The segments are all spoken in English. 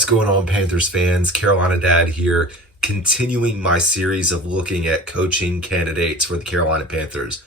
What's going on, Panthers fans? Carolina Dad here, continuing my series of looking at coaching candidates for the Carolina Panthers.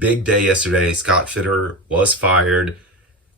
Big day yesterday. Scott Fitter was fired.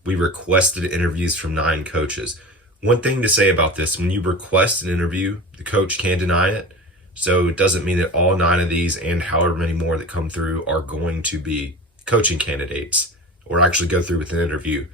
We requested interviews from 9 coaches. One thing to say about this, when you request an interview, the coach can't deny it. So it doesn't mean that all 9 of these and however many more that come through are going to be coaching candidates or actually go through with an interview.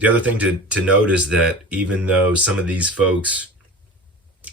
The other thing to note is that even though some of these folks,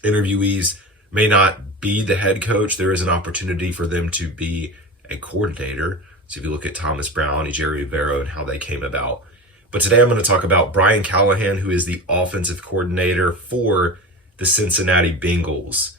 interviewees, may not be the head coach, there is an opportunity for them to be a coordinator. So if you look at Thomas Brown, Jerry Rivero, and how they came about. But today I'm going to talk about Brian Callahan, who is the offensive coordinator for the Cincinnati Bengals.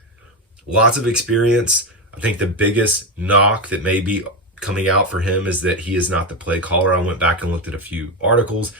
Lots of experience. I think the biggest knock that may be coming out for him is that he is not the play caller. I went back and looked at a few articles.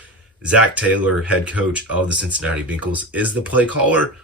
Zach Taylor, head coach of the Cincinnati Bengals, is the play caller.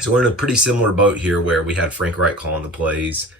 So we're in a pretty similar boat here where we had Frank Reich calling the plays,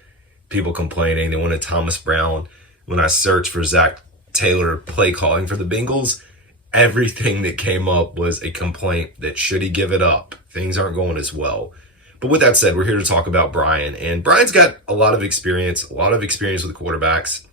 people complaining. They wanted Thomas Brown. When I searched for Zach Taylor play calling for the Bengals, everything that came up was a complaint that should he give it up? Things aren't going as well. But with that said, we're here to talk about Brian. And Brian's got a lot of experience with quarterbacks.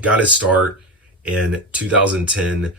Got his start in 2010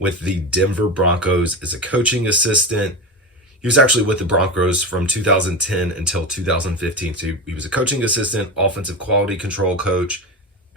with the Denver Broncos as a coaching assistant. He was actually with the Broncos from 2010 until 2015. So he was a coaching assistant, offensive quality control coach,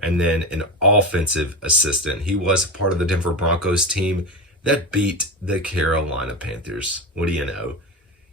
and then an offensive assistant. He was part of the Denver Broncos team that beat the Carolina Panthers. What do you know?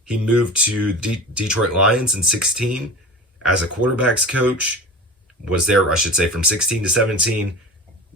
He moved to Detroit Lions in 16 as a quarterbacks coach. Was there, I should say, from 16 to 17.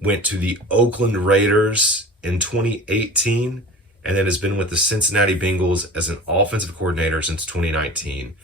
Went to the Oakland Raiders in 2018, and then has been with the Cincinnati Bengals as an offensive coordinator since 2019.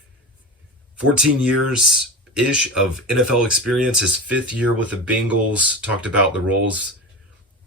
14 years-ish of NFL experience, his 5th year with the Bengals. Talked about the roles.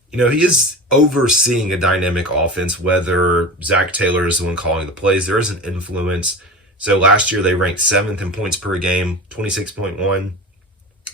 He is overseeing a dynamic offense, whether Zach Taylor is the one calling the plays. There is an influence. So last year they ranked 7th in points per game, 26.1,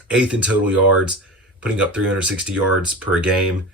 8th in total yards, putting up 360 yards per game,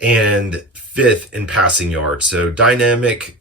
and 5th in passing yards. So dynamic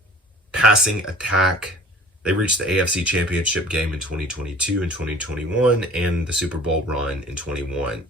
passing attack. They reached the AFC Championship game in 2022 and 2021 and the Super Bowl run in 21.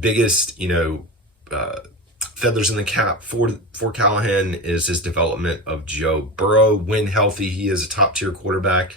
Biggest, feathers in the cap for Callahan is his development of Joe Burrow. When healthy, he is a top-tier quarterback.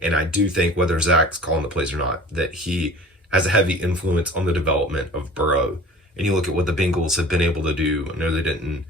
And I do think, whether Zach's calling the plays or not, that he has a heavy influence on the development of Burrow. And you look at what the Bengals have been able to do. I know they didn't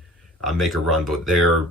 make a run, but their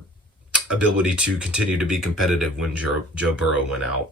ability to continue to be competitive when Joe Burrow went out.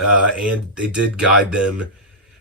And they did guide the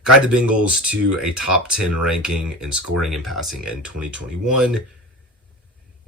Bengals to a top 10 ranking in scoring and passing in 2021.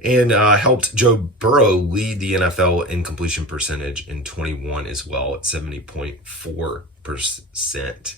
And helped Joe Burrow lead the NFL in completion percentage in 21 as well at 70.4%.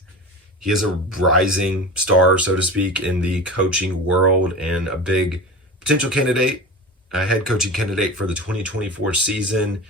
He is a rising star, so to speak, in the coaching world and a big potential candidate, a head coaching candidate for the 2024 season.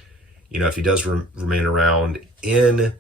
If he does remain around in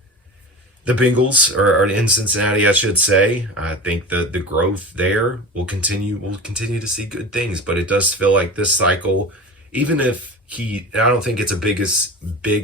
the Bengals or in Cincinnati, I should say, I think the growth there will continue. We'll continue to see good things, but it does feel like this cycle, even if I don't think it's big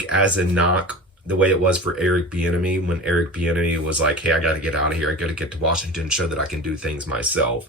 as a knock the way it was for Eric Bieniemy, when Eric Bieniemy was like, hey, I got to get out of here. I got to get to Washington, show that I can do things myself.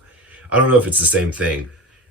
I don't know if it's the same thing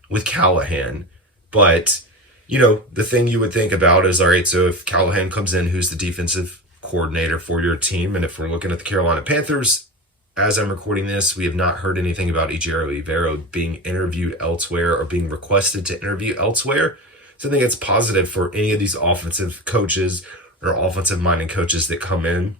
with Callahan, but, the thing you would think about is, all right, so if Callahan comes in, who's the defensive coordinator for your team? And if we're looking at the Carolina Panthers, as I'm recording this, we have not heard anything about Jerry Rivero being interviewed elsewhere or being requested to interview elsewhere. So I think it's positive for any of these offensive coaches or offensive-minded coaches that come in.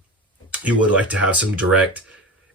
You would like to have some direct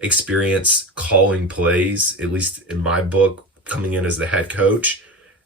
experience calling plays, at least in my book, coming in as the head coach,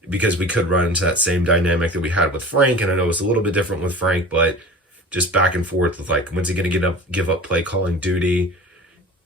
because we could run into that same dynamic that we had with Frank. And I know it's a little bit different with Frank, but just back and forth with, like, when's he going to give up play calling duty?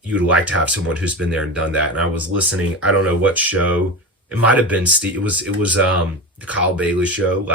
You'd like to have someone who's been there and done that. And I was listening, I don't know what show. It might have been Steve. It was the Kyle Bailey show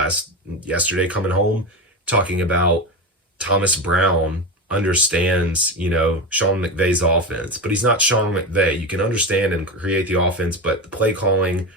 yesterday coming home, talking about Thomas Brown understands, Sean McVay's offense, but he's not Sean McVay. You can understand and create the offense, but the play calling,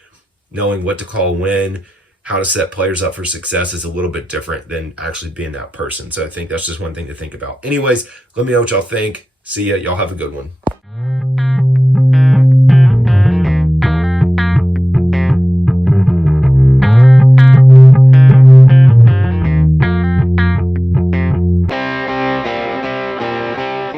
knowing what to call when, how to set players up for success is a little bit different than actually being that person. So I think that's just one thing to think about. Anyways, let me know what y'all think. See ya. Y'all have a good one.